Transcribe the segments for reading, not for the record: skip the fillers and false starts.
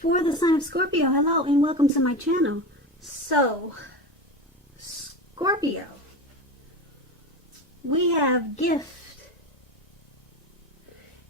For the sign of Scorpio, hello and welcome to my channel. So, Scorpio, we have gift.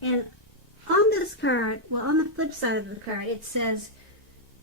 And on this card, well, on the flip side of the card, it says,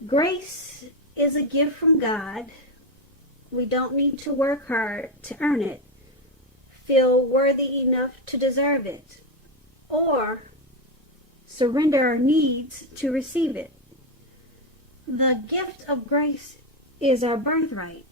grace is a gift from God. We don't need to work hard to earn it, feel worthy enough to deserve it, or surrender our needs to receive it. The gift of grace is our birthright,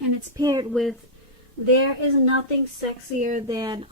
and it's paired with, there is nothing sexier than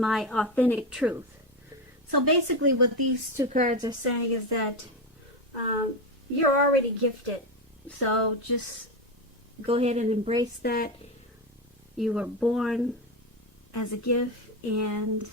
my authentic truth. So basically what these two cards are saying is that you're already gifted. So just go ahead and embrace that. You were born as a gift, and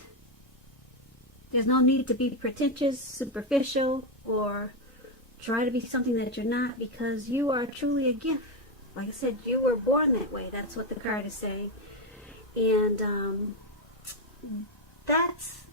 there's no need to be pretentious, superficial, or try to be something that you're not, because you are truly a gift. Like I said, you were born that way. That's what the card is saying. And that's,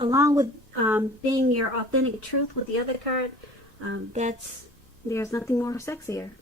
along with being your authentic truth with the other card, there's nothing more sexier.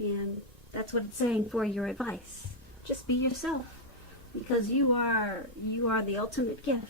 And that's what it's saying for your advice. Just be yourself, because you are the ultimate gift.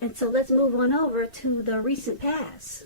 And so let's move on over to the recent past.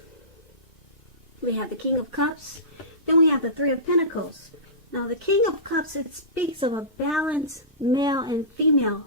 We have the King of Cups, then we have the Three of Pentacles. Now the King of Cups, it speaks of a balanced male and female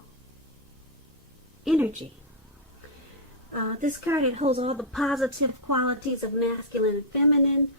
energy. This card, it holds all the positive qualities of masculine and feminine.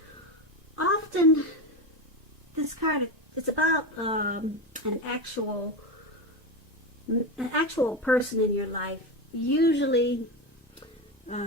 Often this card, it's about an actual person in your life. Usually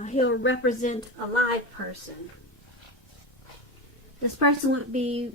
he'll represent a live person. This person would be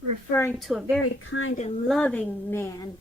referring to a very kind and loving man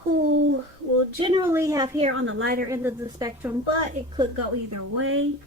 who will generally have hair on the lighter end of the spectrum, but it could go either way.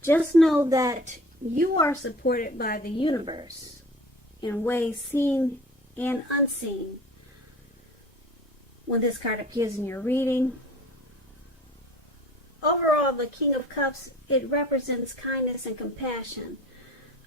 Just know that you are supported by the universe in ways seen and unseen. When this card appears in your reading, overall, the King of Cups, it represents kindness and compassion.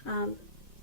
In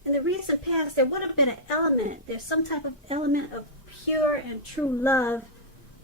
the recent past, there would have been an element, there's some type of element of pure and true love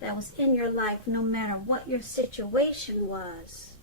that was in your life, no matter what your situation was.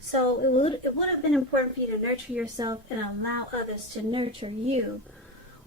So it would have been important for you to nurture yourself and allow others to nurture you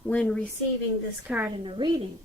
when receiving this card in a reading.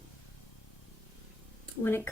When it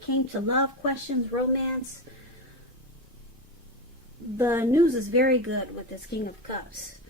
came to love questions, romance, the news is very good with this King of Cups.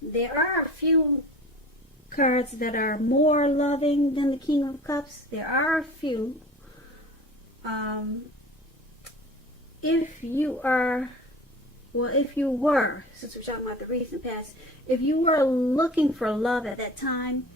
There are a few cards that are more loving than the King of Cups. There are a few. If you were, since we're talking about the recent past, if you were looking for love at that time,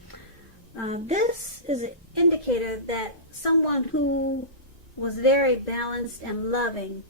this is an indicator that someone who was very balanced and loving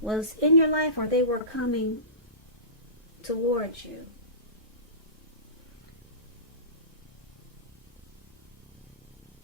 was in your life, or they were coming towards you.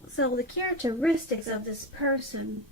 So the characteristics of this person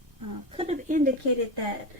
could have indicated that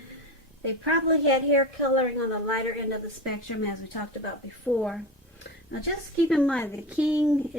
they probably had hair coloring on the lighter end of the spectrum, as we talked about before. Now just keep in mind, the king,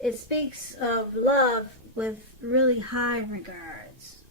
it speaks of love with really high regards,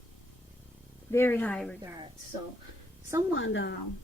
very high regards. So someone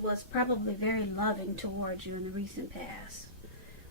was probably very loving towards you in the recent past,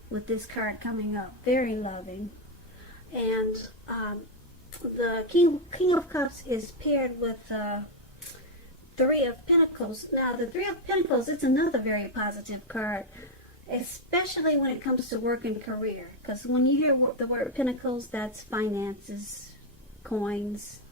with this card coming up, very loving. And the King of Cups is paired with Three of Pentacles. Now the Three of Pentacles, it's another very positive card, especially when it comes to work and career, because when you hear the word Pentacles, that's finances, coins,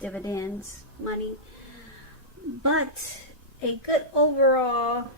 dividends, money. But a good overall,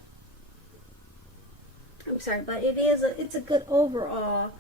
it's a good overall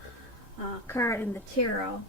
card in the tarot,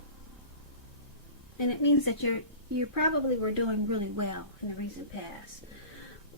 and it means that you probably were doing really well in the recent past.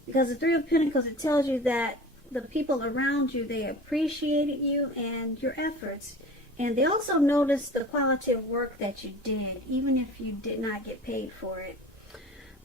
Because the Three of Pentacles, it tells you that the people around you, they appreciated you and your efforts. And they also noticed the quality of work that you did, even if you did not get paid for it.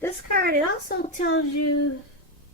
This card, it also tells you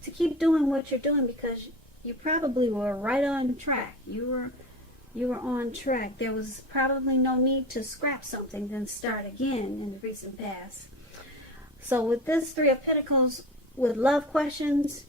to keep doing what you're doing because you probably were right on track. You were on track. There was probably no need to scrap something, then start again in the recent past. So with this Three of Pentacles, with love questions,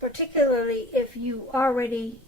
particularly if you already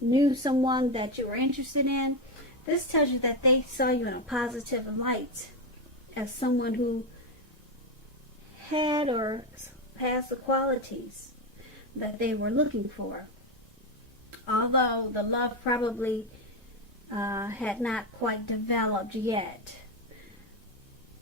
knew someone that you were interested in, this tells you that they saw you in a positive light as someone who had or has the qualities that they were looking for. Although the love probably had not quite developed yet.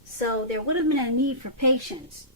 So there would have been a need for patience.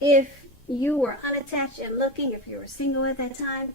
If you were unattached and looking, if you were single at that time,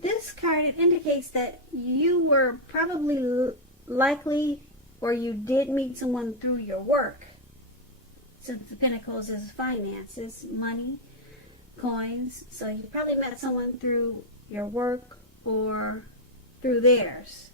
this card, it indicates that you were probably likely, or you did meet someone through your work. Since the Pentacles is finances, money, coins. So you probably met someone through your work or through theirs.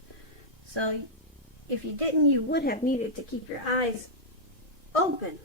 So if you didn't, you would have needed to keep your eyes open.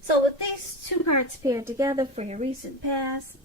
So with these two cards paired together for your recent past,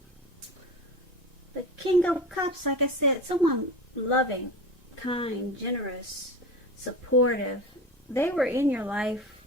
the King of Cups, like I said, someone loving, kind, generous, supportive. They were in your life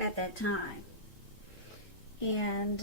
at that time. And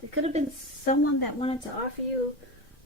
it could have been someone that wanted to offer you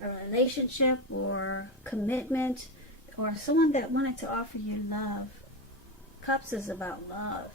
a relationship or commitment, or someone that wanted to offer you love. Cups is about love.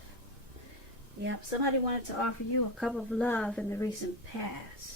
Yep, somebody wanted to offer you a cup of love in the recent past.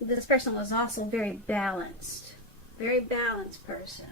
This person was also very balanced person.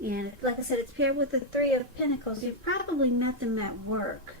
And like I said, it's paired with the Three of Pentacles. You probably met them at work.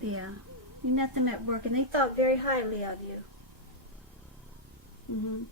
Yeah, you met them at work and they thought very highly of you.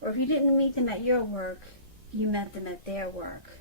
Or if you didn't meet them at your work, you met them at their work.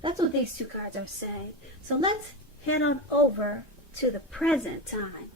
That's what these two cards are saying. So let's head on over to the present time.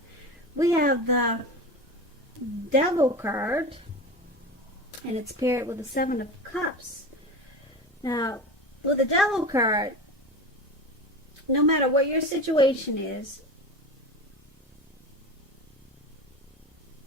We have the Devil card, and it's paired with the Seven of Cups. Now, with the Devil card, no matter what your situation is,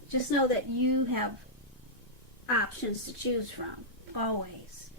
just know that you have options to choose from, always.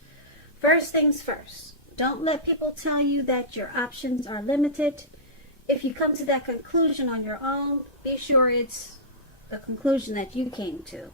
First things first, don't let people tell you that your options are limited. If you come to that conclusion on your own, be sure it's the conclusion that you came to.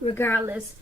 Regardless,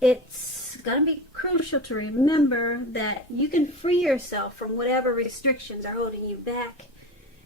it's going to be crucial to remember that you can free yourself from whatever restrictions are holding you back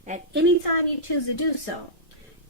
at any time you choose to do so.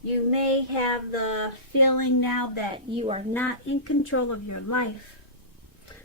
You may have the feeling now that you are not in control of your life.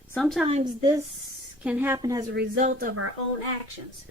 Sometimes this can happen as a result of our own actions,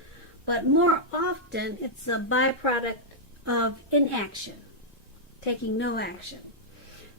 but more often it's a byproduct of inaction, taking no action.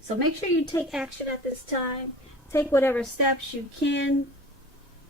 So make sure you take action at this time. Take whatever steps you can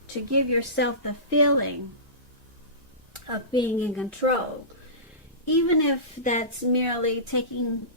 to give yourself the feeling of being in control. Even if that's merely taking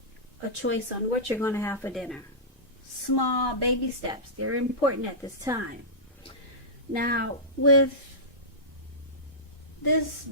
a choice on what you're going to have for dinner. Small baby steps, they're important at this time. Now, with this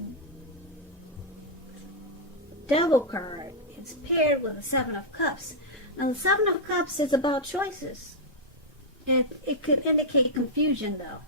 Devil card, it's paired with the Seven of Cups. Now, the Seven of Cups is about choices. And it could indicate confusion, though.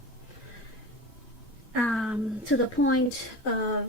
To the point of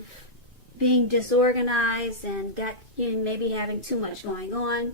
being disorganized and maybe having too much going on.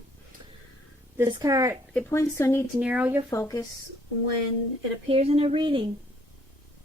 This card, it points to a need to narrow your focus when it appears in a reading.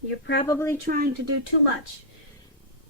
You're probably trying to do too much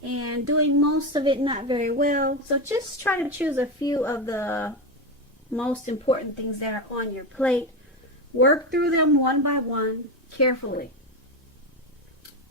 and doing most of it not very well. So just try to choose a few of the most important things that are on your plate. Work through them one by one carefully.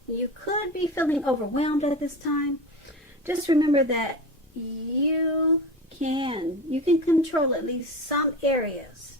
You could be feeling overwhelmed at this time. Just remember that you can control at least some areas,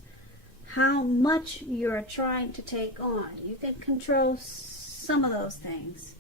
how much you're trying to take on. You can control some of those things.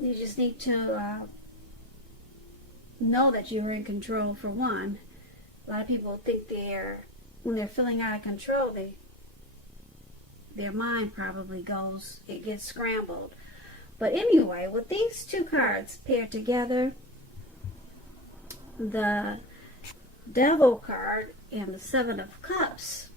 You just need to know that you're in control, for one. A lot of people think when they're feeling out of control, their mind probably it gets scrambled. But anyway, with these two cards paired together, the Devil card and the Seven of Cups,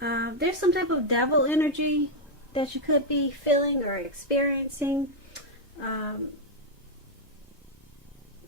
there's some type of devil energy that you could be feeling or experiencing.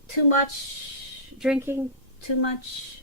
Too much drinking, too many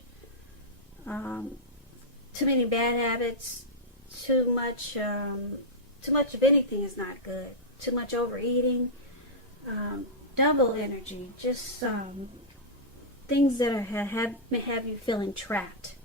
bad habits, too much of anything is not good. Too much overeating, double energy, just things that have you feeling trapped,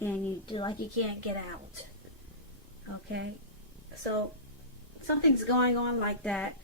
and you do like you can't get out. Okay, so something's going on like that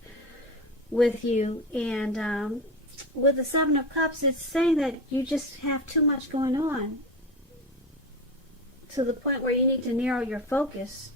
with you, and with the Seven of Cups, it's saying that you just have too much going on, to the point where you need to narrow your focus,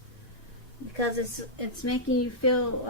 because it's making you feel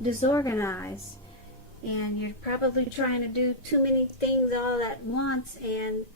disorganized, and you're probably trying to do too many things all at once, and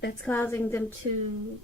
that's causing them to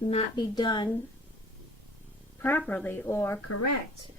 not be done properly or correct.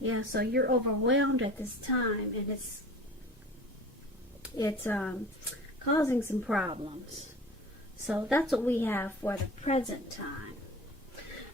Yeah, so you're overwhelmed at this time, and it's causing some problems. So that's what we have for the present time.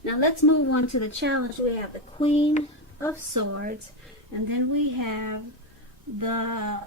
Now let's move on to the challenge. We have the Queen of Swords, and then we have the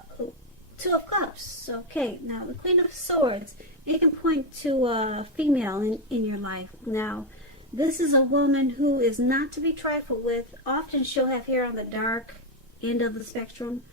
Two of Cups. Okay, now the Queen of Swords, it can point to a female in your life. Now, this is a woman who is not to be trifled with. Often she'll have hair on the dark end of the spectrum.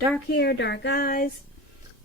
Dark hair, dark eyes.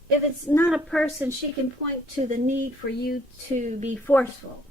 If it's not a person, she can point to the need for you to be forceful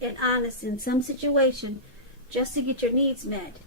and honest in some situation just to get your needs met.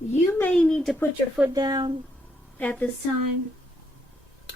You may need to put your foot down at this time.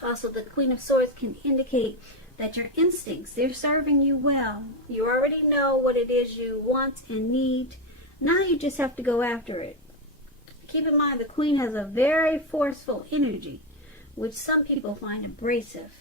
Also, the Queen of Swords can indicate that your instincts, they're serving you well. You already know what it is you want and need. Now you just have to go after it. Keep in mind, the Queen has a very forceful energy, which some people find abrasive.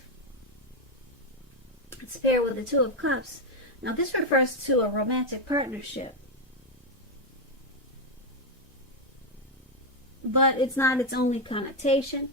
It's paired with the Two of Cups. Now this refers to a romantic partnership, but it's not its only connotation.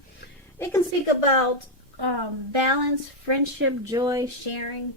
It can speak about balance, friendship, joy, sharing.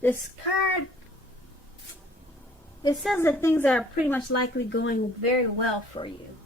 This card, it says that things are pretty much likely going very well for you.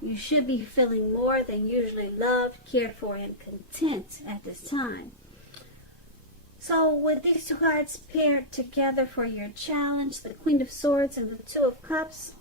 You should be feeling more than usually loved, cared for, and content at this time. So with these two cards paired together for your challenge, the Queen of Swords and the Two of Cups,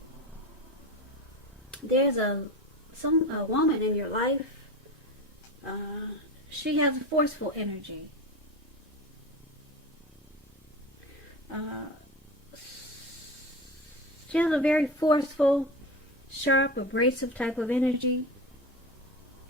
there's a woman in your life. She has a forceful energy. She has a very forceful, sharp, abrasive type of energy.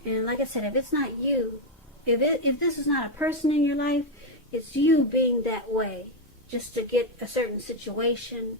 And like I said, if it's not you, if this is not a person in your life, it's you being that way just to get a certain situation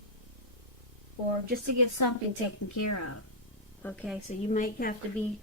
or just to get something taken care of. Okay, so you might have to be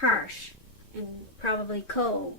harsh and probably cold.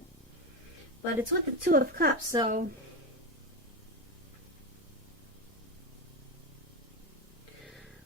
But it's with the Two of Cups, so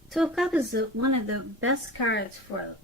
Two of Cups is one of the best cards for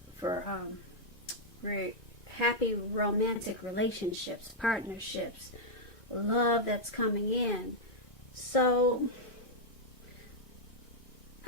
happy romantic relationships, partnerships, love that's coming in. So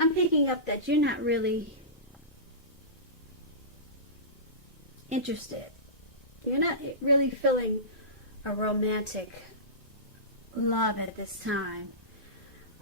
I'm picking up that you're not really interested. You're not really feeling a romantic love at this time.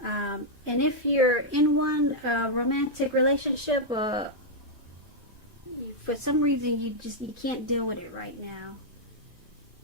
And if you're in one romantic relationship, for some reason you can't deal with it right now.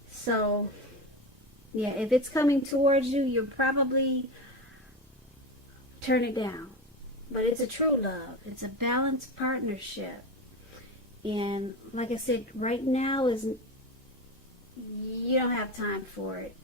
So yeah, if it's coming towards you, you'll probably turn it down. But it's a true love. It's a balanced partnership. And like I said, right now you don't have time for it.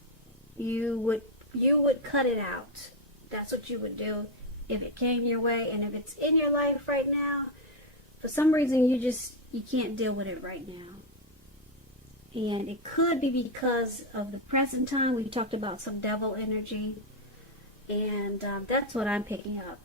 You would you would cut it out. That's what you would do if it came your way. And if it's in your life right now, for some reason you can't deal with it right now. And it could be because of the present time. We talked about some devil energy. And that's what I'm picking up.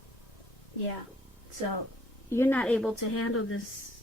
Yeah. So you're not able to handle this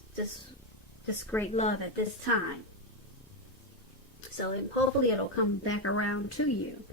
great love at this time. So hopefully it'll come back around to you.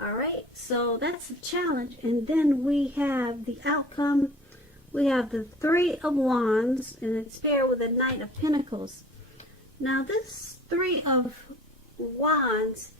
All right. So that's the challenge. And then we have the outcome. We have the Three of Wands, and it's paired with the Knight of Pentacles. Now this Three of Wands,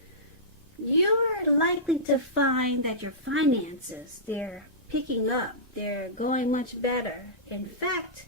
you're likely to find that your finances, they're picking up. They're going much better. In fact,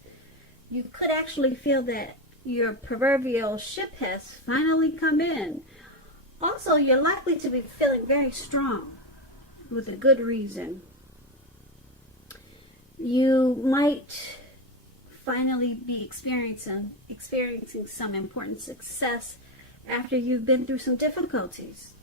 you could actually feel that your proverbial ship has finally come in. Also, you're likely to be feeling very strong with a good reason. You might finally be experiencing some important success after you've been through some difficulties.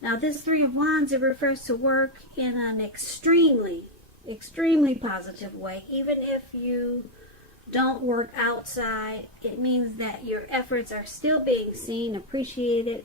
Now, this Three of Wands, it refers to work in an extremely positive way. Even if you don't work outside, it means that your efforts are still being seen, appreciated,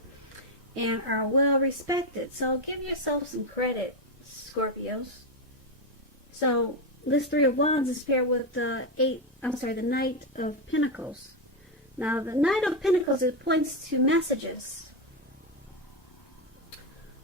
and are well respected. So give yourself some credit, Scorpios. So this Three of Wands is paired with the Knight of Pentacles. Now the Knight of Pentacles, it points to messages,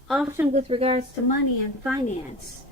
often with regards to money and finance.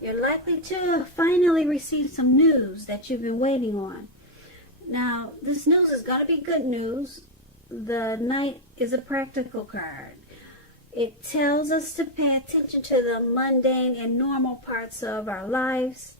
You're likely to finally receive some news that you've been waiting on. Now, this news is going to be good news. The Knight is a practical card. It tells us to pay attention to the mundane and normal parts of our lives.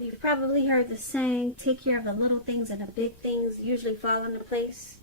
You've probably heard the saying, take care of the little things and the big things usually fall into place.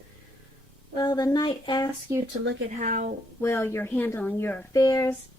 Well, the Knight asks you to look at how well you're handling your affairs.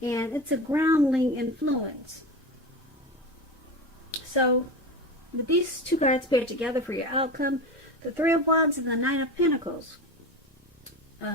And it's a groundling influence. So, with these two cards paired together for your outcome, the Three of Wands and the Knight of Pentacles,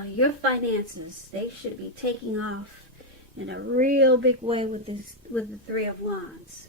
your finances, they should be taking off in a real big way with the Three of Wands.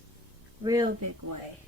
Real big way.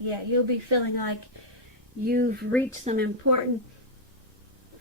Yeah, you'll be feeling like you've reached some important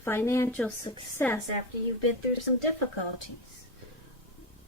financial success after you've been through some difficulties.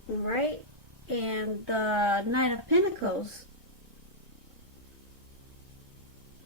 Right? And the Knight of Pentacles,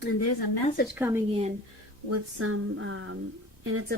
and there's a message coming in with some, and it's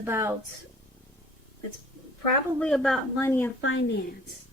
probably about money and finance.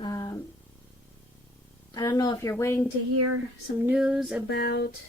I don't know if you're waiting to hear some news about,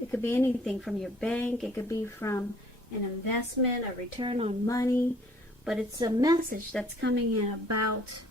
it could be anything from your bank, it could be from an investment, a return on money, but it's a message that's coming in about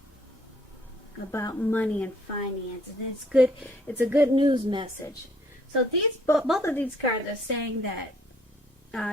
money and finance, and it's good. It's a good news message. So both of these cards are saying that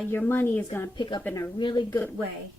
your money is going to pick up in a really good way,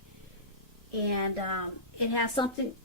and it has something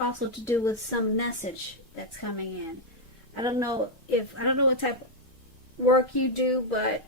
also to do with some message that's coming in. I don't know what type of work you do, but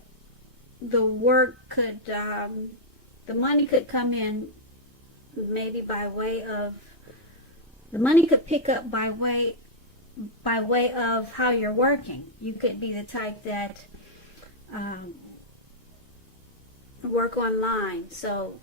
the work could, the money could come in maybe by way of, the money could pick up by way of how you're working. You could be the type that work online, so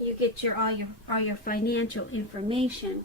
you get all your financial information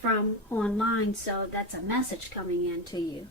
from online. So that's a message coming into you,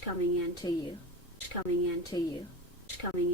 coming in.